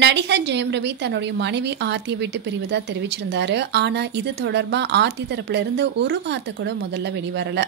நடிகர் ஜெயம் ரவி தன்னுடைய மனைவி ஆர்த்தியை விட்டு பிரிவதா தெரிவிச்சிருந்தாரு. ஆனா இது தொடர்பா ஆர்த்தி தரப்புல இருந்து ஒரு வார்த்தை கூட முதல்ல வெளிவரல.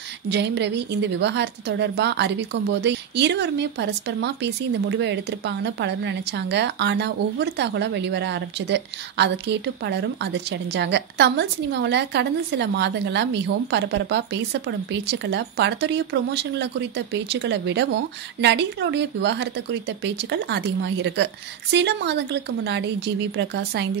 ஜெயம் ரவி இந்த விவகாரத்து தொடர்பா அறிவிக்கும் போது இருவருமே பரஸ்பரமா பேசி இந்த முடிவை எடுத்திருப்பாங்கன்னு பலரும் நினைச்சாங்க. ஆனா ஒவ்வொரு தகவலா வெளிவர ஆரம்பிச்சது. அதை கேட்டு பலரும் அதிர்ச்சி அடைஞ்சாங்க. தமிழ் சினிமாவில கடந்த சில மாதங்களா மிகவும் பரபரப்பா பேசப்படும் பேச்சுக்களை படத்துடைய ப்ரொமோஷன்களை குறித்த பேச்சுக்களை விடவும் நடிகர்களுடைய விவகாரத்தை குறித்த பேச்சுக்கள் அதிகமாக இருக்கு. சில மாதங்களுக்கு முன்னாடி ஜிவி பிரகாஷ் ஐந்து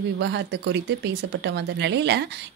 விவகாரத்து குறித்து பேசப்பட்டு வந்த நிலையில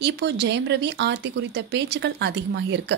இப்போ ஜெயம் ரவி ஆர்த்தி குறித்த பேச்சுக்கள் அதிகமாக இருக்கு.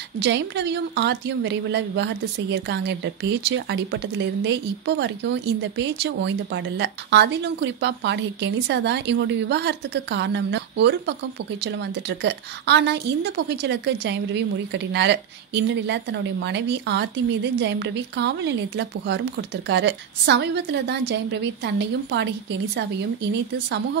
ஜெயம் ரவியும் ஆர்த்தியும் விரைவில் விவகாரத்து செய்ய இருக்காங்க என்ற பேச்சு அடிப்பட்டதிலிருந்தே இப்போ வரைக்கும் இந்த பேச்சு ஓய்ந்த பாடல. அதிலும் குறிப்பா பாடகி கெனிசா தான் இவங்களுடைய விவகாரத்துக்கு காரணம்னு ஒரு பக்கம் புகைச்சலும் வந்துட்டு இருக்கு. ஆனா இந்த புகைச்சலுக்கு ஜெயம் ரவி முடிக்கட்டினாரு. இந்நிலையில தன்னுடைய மனைவி ஆர்த்தி மீது ஜெயம் ரவி காவல் நிலையத்துல புகாரும் கொடுத்திருக்காரு. சமீபத்துல தான் ஜெயம் ரவி தன்னையும் பாடகி கெனிசாவையும் இணைத்து சமூக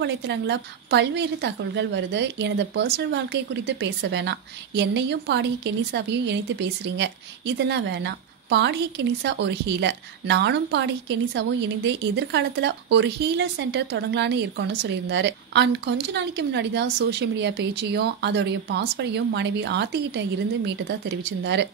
வலைத்தளங்கள பல்வேறு தகவல்கள் வருது. எனது பர்சனல் வாழ்க்கை குறித்து பேச வேணாம், என்னையும் பாடகி கெனிசாவையும் இணைத்து பேசுறீங்க, இதெல்லாம் வேணாம். பாடகி கெனிசா ஒரு ஹீலர், நானும் பாடகி கெனிசாவும் இணைந்து எதிர்காலத்துல ஒரு ஹீலர் சென்டர் தொடங்கலான்னு இருக்கோம்னு சொல்லியிருந்தாரு. அண்ட் கொஞ்ச நாளைக்கு முன்னாடி தான் சோசியல் மீடியா பேச்சையும் அதோடைய பாஸ்வேர்டையும் மனைவி ஆர்த்தி கிட்ட இருந்து மீட்டதா தெரிவிச்சிருந்தாரு.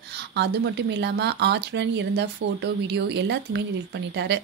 அது மட்டும் இல்லாம ஆர்த்தியுடன் இருந்த போட்டோ வீடியோ எல்லாத்தையுமே டிலீட் பண்ணிட்டாரு.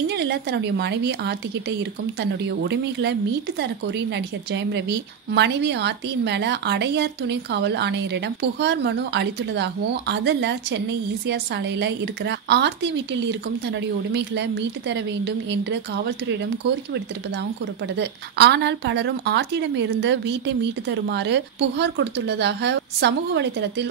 இந்நிலையில தன்னுடைய மனைவி ஆர்த்தி கிட்ட இருக்கும் தன்னுடைய உடைமைகளை மீட்டு தர கோரி நடிகர் ஜெயம் ரவி மனைவி ஆர்த்தியின் மேல அடையார் துணை காவல் ஆணையரிடம் புகார் மனு அளித்துள்ளதாகவும் அதில் சென்னை ஈசிஆர் சாலையில இருக்கிற ஆர்த்தி வீட்டில் இருக்கும் தன்னுடைய உடைமைகளை மீட்டு தர வேண்டும் என்று காவல்துறையிடம் கோரிக்கை விடுத்திருப்பதாகவும் கூறப்படுது. ஆனால் பலரும் ஆர்த்தியிடம் இருந்து வீட்டை மீட்டு தருமாறு புகார் கொடுத்துள்ளதாக சமூக வலைதளத்தில்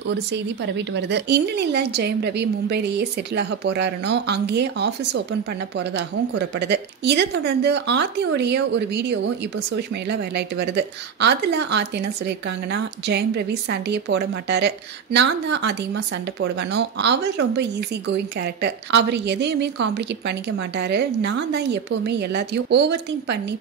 ஒரு செய்தி பரவிட்டு வருது. இந்நிலையில ஜெயம் ரவி மும்பையிலேயே செட்டில் ஆக போறாருனோ அங்கேயே ஆபீஸ் ஓபன் பண்ண போறதாகவும் கூறப்படுது. இதை தொடர்ந்து ஆர்த்தியோடைய ஒரு வீடியோவும் இப்போ சோஷியல் மீடியால வைரலாயிட்டு வருது. அதுல ஆர்த்தி என்ன சொல்லியிருக்காங்கன்னா, ஜெயம் ரவி சண்டையே போட மாட்டாரு, நான் தான் அதிகமா சண்டை போடுவேனோ, அவர் ரொம்ப ஈஸி கோயிங் கேரக்டர், அவர் எதையுமே காம்ப்ளிகேட் பண்ணிக்க மாட்டாரு, நான் தான் எப்பவுமே எல்லாத்தையும் ஓவர் திங்க் பண்ணி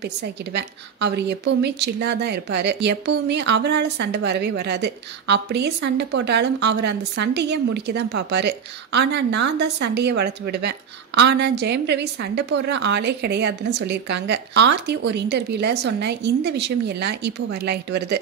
பெருசாக்கிடுவேன், அவர் எப்பவுமே சில்லா தான் இருப்பாரு, எப்பவுமே அவரால் சண்டை வரவே வராது, அப்படியே சண்டை போட்டாலும் அவர் அந்த சண்டையை முடிக்க தான் பார்ப்பாரு, ஆனா நான் தான் சண்டையை வளர்த்து விடுவேன். ஆனா ஜெயம் ரவி சண்டை போடுற ஆளே கிடையாதுன்னு சொல்லியிருக்காங்க. ஆர்த்தி ஒரு இன்டர்வியூல சொன்ன இந்த விஷயம் எல்லாம் இப்போ வரலாயிட்டு வருது.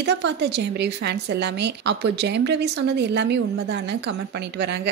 இதை பார்த்த ஜெயம் ரவி ஃபேன்ஸ் எல்லாமே அப்போ ஜெயம் ரவி சொன்னது எல்லாமே உண்மைதான்னு கமெண்ட் பண்ணிட்டு வராங்க.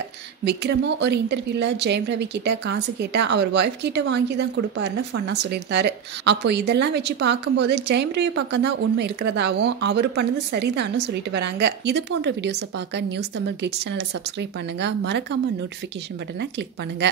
விக்ரமோ ஒரு இன்டர்வியூல ஜெயம் ரவி கிட்ட காசு கேட்டா அவர் ஒய்ஃப் கிட்ட வாங்கி தான் கொடுப்பாருன்னு ஃபன்னா சொல்லியிருந்தாரு. அப்போ இதெல்லாம் வச்சு பார்க்கும்போது ஜெயம் ரவி பக்கம் தான் உண்மை இருக்கிறதாவும் அவர் பண்ணது சரிதான்னு சொல்லிட்டு வராங்க. இது போன்ற வீடியோஸை பார்க்க நியூஸ் தமிழ் கிளிட்ஸ் சேனலை சப்ஸ்கிரைப் பண்ணுங்க, மறக்காம நோட்டிபிகேஷன் பட்டனை கிளிக் பண்ணுங்க.